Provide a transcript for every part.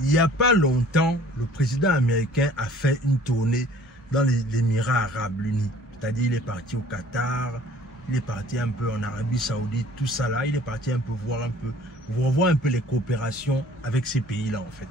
Il n'y a pas longtemps, le président américain a fait une tournée dans les Émirats Arabes Unis. C'est-à-dire, il est parti au Qatar, il est parti un peu en Arabie Saoudite, tout ça là. Il est parti un peu revoir un peu les coopérations avec ces pays-là en fait.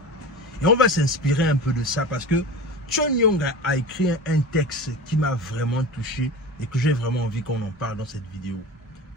Et on va s'inspirer un peu de ça parce que John Young a écrit un texte qui m'a vraiment touché et que j'ai vraiment envie qu'on en parle dans cette vidéo.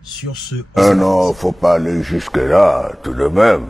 Sur ce... Non, faut pas aller jusque-là, tout de même.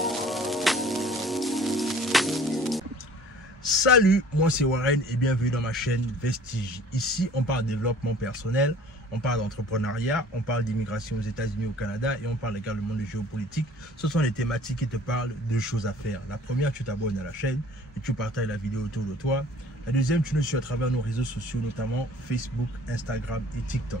Salut, moi c'est Warren et bienvenue dans ma chaîne Vestige. Ici, on parle de développement personnel, on parle d'entrepreneuriat, on parle d'immigration aux États-Unis, au Canada et on parle également de géopolitique. Ce sont les thématiques qui te parlent de choses à faire. La première, tu t'abonnes à la chaîne et tu partages la vidéo autour de toi. La deuxième, tu nous suis à travers nos réseaux sociaux, notamment Facebook, Instagram et TikTok.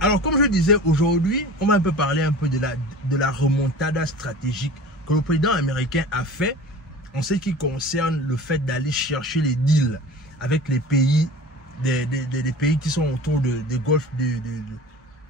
Alors, comme je disais, aujourd'hui, on va un peu parler un peu de la remontada stratégique que le président américain a fait en ce qui concerne le fait d'aller chercher les deals avec les pays, des pays qui sont autour des golfs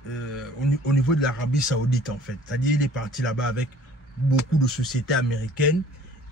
au niveau de l'Arabie Saoudite en fait. C'est-à-dire il est parti là-bas avec beaucoup de sociétés américaines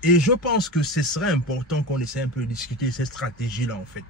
et je pense que ce serait important qu'on essaie un peu de discuter de ces stratégies-là en fait.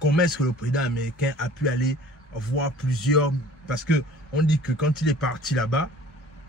Comment est-ce que le président américain a pu aller voir plusieurs... Parce que on dit que quand il est parti là-bas,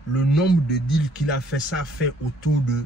le nombre de deals qu'il a fait, ça fait autour de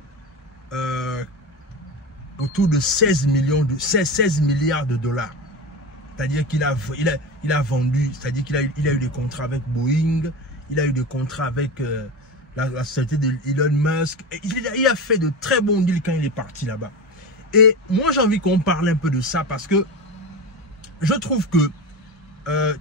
16 milliards de dollars. C'est-à-dire qu'il a vendu, c'est-à-dire qu'il a eu des contrats avec Boeing, il a eu des contrats avec la société d'Elon Musk. Et il a fait de très bons deals quand il est parti là-bas. Et moi, j'ai envie qu'on parle un peu de ça parce que je trouve que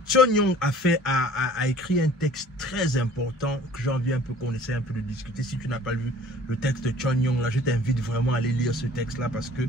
John Young a écrit un texte très important que j'ai envie un peu qu'on essaie un peu de discuter. Si tu n'as pas lu le texte de John Young, là, je t'invite vraiment à aller lire ce texte-là parce que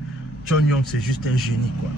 John Young, c'est juste un génie, quoi.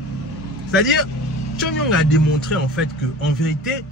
C'est-à-dire, John Young a démontré en fait qu'en vérité,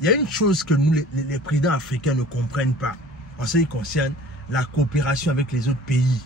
il y a une chose que nous, les présidents africains ne comprennent pas en ce qui concerne la coopération avec les autres pays.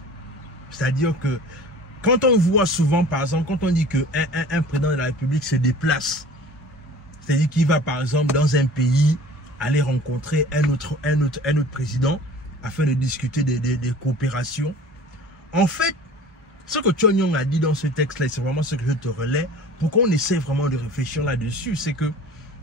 C'est-à-dire que quand on voit souvent, par exemple, quand on dit qu'un président de la République se déplace, c'est-à-dire qu'il va par exemple dans un pays aller rencontrer un autre président afin de discuter des coopérations. En fait, ce que John Young a dit dans ce texte-là, c'est vraiment ce que je te relais pour qu'on essaie vraiment de réfléchir là-dessus. C'est que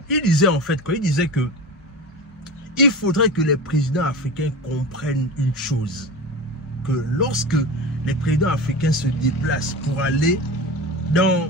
il disait en fait quoi? Il disait que il faudrait que les présidents africains comprennent une chose, que lorsque les présidents africains se déplacent pour aller dans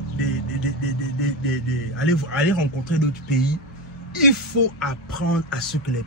aller rencontrer d'autres pays, il faut apprendre à ce que les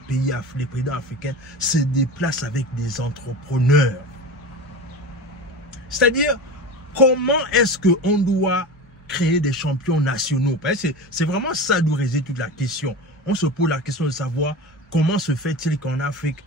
présidents africains se déplacent avec des entrepreneurs. C'est-à-dire, comment est-ce qu'on doit créer des champions nationaux? C'est vraiment ça d'où réside toute la question. On se pose la question de savoir comment se fait-il qu'en Afrique,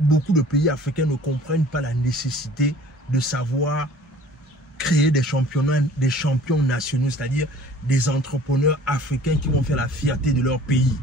beaucoup de pays africains ne comprennent pas la nécessité de savoir créer des champions nationaux, c'est-à-dire des entrepreneurs africains qui vont faire la fierté de leur pays.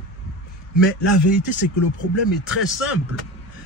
Mais la vérité, c'est que le problème est très simple.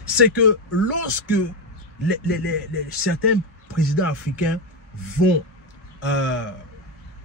C'est que lorsque certains présidents africains vont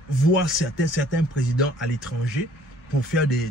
voir certains présidents à l'étranger pour faire des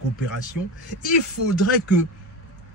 coopérations, il faudrait que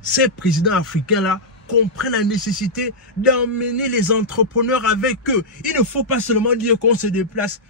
ces présidents africains-là comprennent la nécessité d'emmener les entrepreneurs avec eux. Il ne faut pas seulement dire qu'on se déplace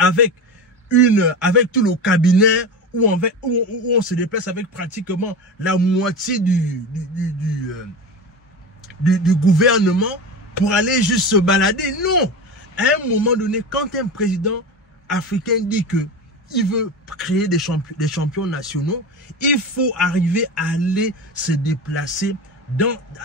avec tout le cabinet où on se déplace avec pratiquement la moitié du gouvernement pour aller juste se balader. Non! À un moment donné, quand un président africain dit qu'il veut créer des champions nationaux, il faut arriver à aller se déplacer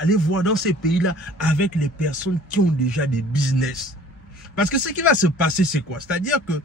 aller voir dans ces pays-là avec les personnes qui ont déjà des business. Parce que ce qui va se passer, c'est quoi? C'est-à-dire que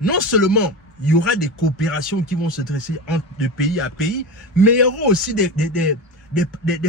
non seulement il y aura des coopérations qui vont se dresser de pays à pays, mais il y aura aussi des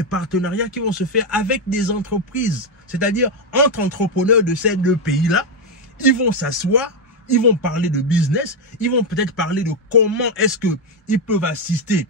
partenariats qui vont se faire avec des entreprises. C'est-à-dire entre entrepreneurs de ces deux pays-là, ils vont s'asseoir, ils vont parler de business, ils vont peut-être parler de comment est-ce qu'ils peuvent assister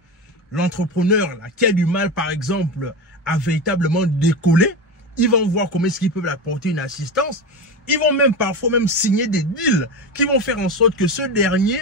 l'entrepreneur qui a du mal, par exemple, à véritablement décoller. Ils vont voir comment est-ce qu'ils peuvent apporter une assistance. Ils vont même parfois signer des deals qui vont faire en sorte que ce dernier,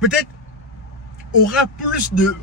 peut-être aura plus de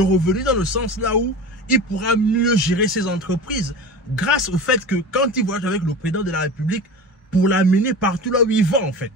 revenus dans le sens là où il pourra mieux gérer ses entreprises grâce au fait que quand il voyage avec le président de la République pour l'amener partout là où il va en fait.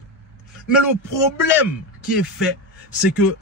Mais le problème qui est fait, c'est que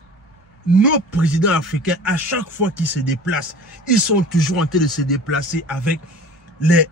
nos présidents africains, à chaque fois qu'ils se déplacent, ils sont toujours en train de se déplacer avec les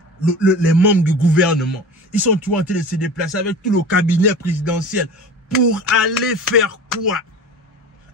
membres du gouvernement. Ils sont toujours en train de se déplacer avec tout le cabinet présidentiel. Pour aller faire quoi?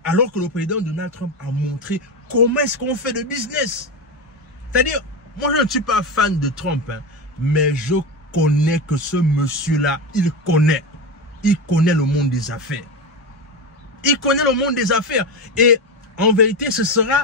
Alors que le président Donald Trump a montré comment est-ce qu'on fait le business. C'est-à-dire, moi je ne suis pas fan de Trump, hein, mais je connais que ce monsieur-là, il connaît le monde des affaires. Il connaît le monde des affaires. Et en vérité, ce sera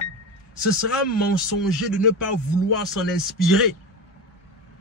mensonger de ne pas vouloir s'en inspirer.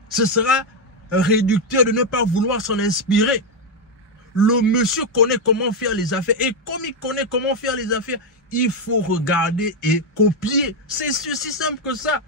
Ce sera réducteur de ne pas vouloir s'en inspirer. Le monsieur connaît comment faire les affaires. Et comme il connaît comment faire les affaires, il faut regarder et copier. C'est aussi simple que ça.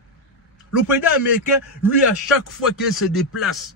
Le président américain, lui, à chaque fois qu'il se déplace,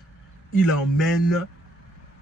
il emmène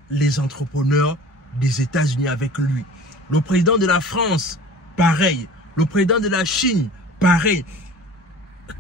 les entrepreneurs des États-Unis avec lui. Le président de la France, pareil. Le président de la Chine, pareil.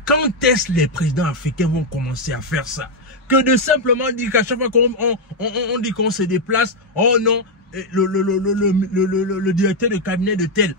Quand est-ce que les présidents africains vont commencer à faire ça? Que de simplement dire qu'à chaque fois qu'on dit qu'on se déplace, oh non, le directeur de cabinet de tel,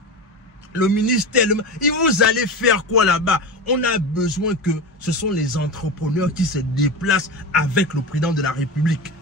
le ministre tel, et vous allez faire quoi là-bas? On a besoin que ce sont les entrepreneurs qui se déplacent avec le président de la République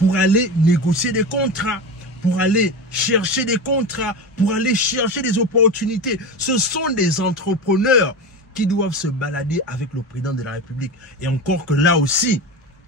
pour aller négocier des contrats, pour aller chercher des contrats, pour aller chercher des opportunités. Ce sont des entrepreneurs qui doivent se balader avec le président de la République. Et encore que là aussi,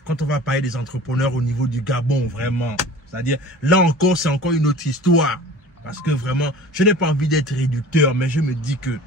quand on va parler des entrepreneurs au niveau du Gabon, vraiment, c'est-à-dire, là encore, c'est encore une autre histoire. Parce que vraiment, je n'ai pas envie d'être réducteur, mais je me dis que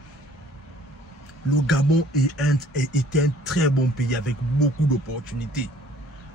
le Gabon est un très bon pays avec beaucoup d'opportunités.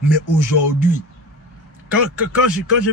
Mais aujourd'hui, quand j'ai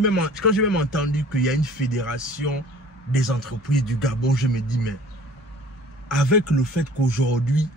même entendu qu'il y a une fédération des entreprises du Gabon, je me dis, mais avec le fait qu'aujourd'hui,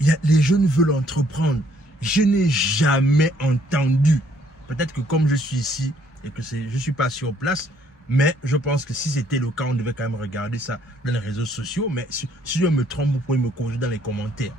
les jeunes veulent entreprendre, je n'ai jamais entendu, peut-être que comme je suis ici et que je ne suis pas sur place, mais je pense que si c'était le cas, on devait quand même regarder ça dans les réseaux sociaux. Mais si je me trompe, vous pouvez me corriger dans les commentaires.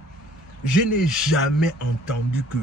Je n'ai jamais entendu que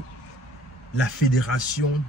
la fédération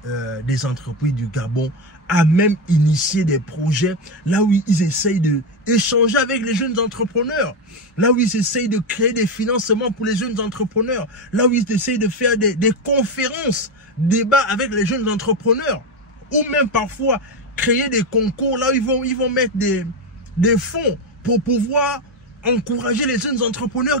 des entreprises du Gabon a même initié des projets là où ils essayent d'échanger avec les jeunes entrepreneurs, là où ils essayent de créer des financements pour les jeunes entrepreneurs, là où ils essayent de faire des conférences, débats avec les jeunes entrepreneurs, ou même parfois créer des concours là où ils vont mettre des fonds pour pouvoir encourager les jeunes entrepreneurs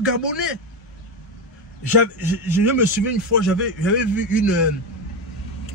gabonais. Je me souviens une fois, j'avais vu une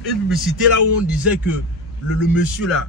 publicité là où on disait que le monsieur là,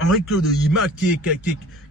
Henri-Claude Yima, qui est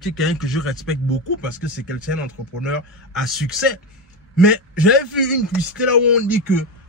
quelqu'un que je respecte beaucoup parce que c'est un entrepreneur à succès. Mais j'avais vu une publicité là où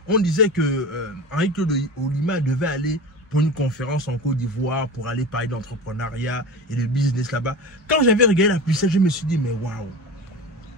on disait que Henri-Claude Yima devait aller pour une conférence en Côte d'Ivoire pour aller parler d'entrepreneuriat et de business là-bas. Quand j'avais regardé la publicité, je me suis dit, mais waouh,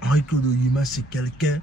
Henri-Claude Yima, c'est quelqu'un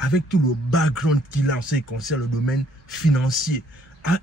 avec tout le background qu'il a en ce qui concerne le domaine financier.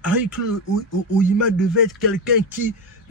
Henri-Claude Yima devait être quelqu'un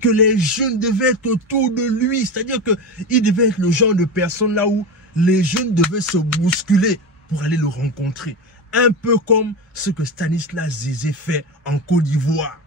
que les jeunes devaient être autour de lui. C'est-à-dire qu'il devait être le genre de personne là où les jeunes devaient se bousculer pour aller le rencontrer. Un peu comme ce que Stanislas Zézé fait en Côte d'Ivoire.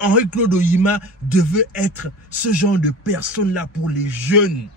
Henri-Claude Yima devait être ce genre de personne-là pour les jeunes.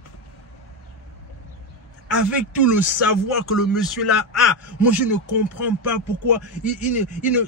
Avec tout le savoir que le monsieur-là a. Moi, je ne comprends pas pourquoi.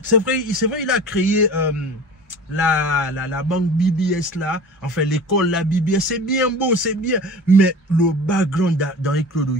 C'est vrai, il a créé la banque BBS là. Enfin, l'école la BBS. C'est bien beau, c'est bien. Mais le background d'Henri-Claude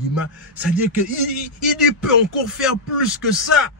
Yima, c'est-à-dire qu'il peut encore faire plus que ça.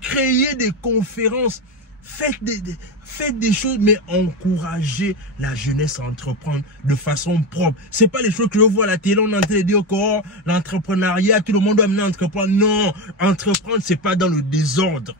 Créer des conférences. Faites des choses, mais encouragez la jeunesse à entreprendre de façon propre. C'est pas les choses que je vois à la télé, on est en train de dire que l'entrepreneuriat, tout le monde doit maintenant entreprendre. Non, entreprendre, c'est pas dans le désordre.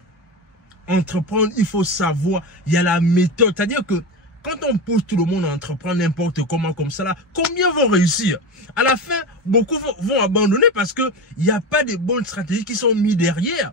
Entreprendre, il faut savoir, il y a la méthode. C'est-à-dire que quand on pousse tout le monde à entreprendre n'importe comment comme ça, là, combien vont réussir? À la fin, beaucoup vont abandonner parce qu'il n'y a pas de bonnes stratégies qui sont mises derrière.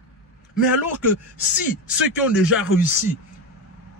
Mais alors que si ceux qui ont déjà réussi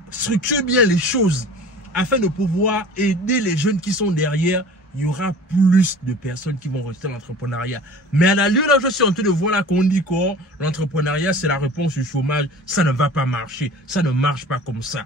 structurent bien les choses, afin de pouvoir aider les jeunes qui sont derrière, il y aura plus de personnes qui vont rester dans l'entrepreneuriat. Mais à la lieu là, je suis en train de voir là qu'on dit que l'entrepreneuriat, c'est la réponse au chômage. Ça ne va pas marcher. Ça ne marche pas comme ça.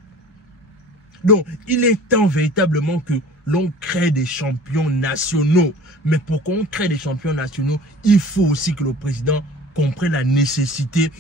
Donc, il est temps véritablement que l'on crée des champions nationaux. Mais pour qu'on crée des champions nationaux, il faut aussi que le président comprenne la nécessité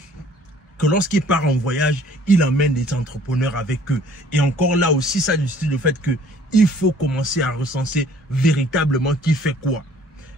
que lorsqu'il part en voyage, il emmène des entrepreneurs avec eux. Et encore là aussi, ça justifie le fait que il faut commencer à recenser véritablement qui fait quoi.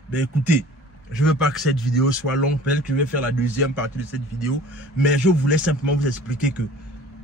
Ben écoutez, je ne veux pas que cette vidéo soit longue, peut-être que je vais faire la deuxième partie de cette vidéo, mais je voulais simplement vous expliquer que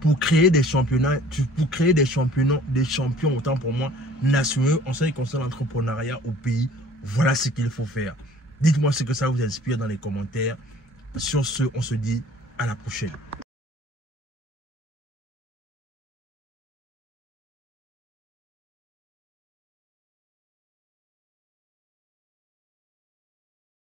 pour créer des championnats, des champions autant pour moi nationaux en ce qui concerne l'entrepreneuriat au pays, voilà ce qu'il faut faire. Dites-moi ce que ça vous inspire dans les commentaires. Sur ce, on se dit à la prochaine.